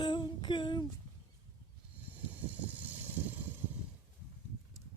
tá roncando.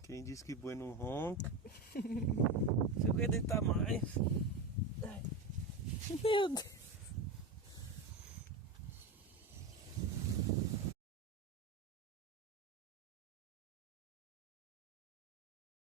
Quem disse que boi não ronca? Se eu quero deitar mais. Meu Deus.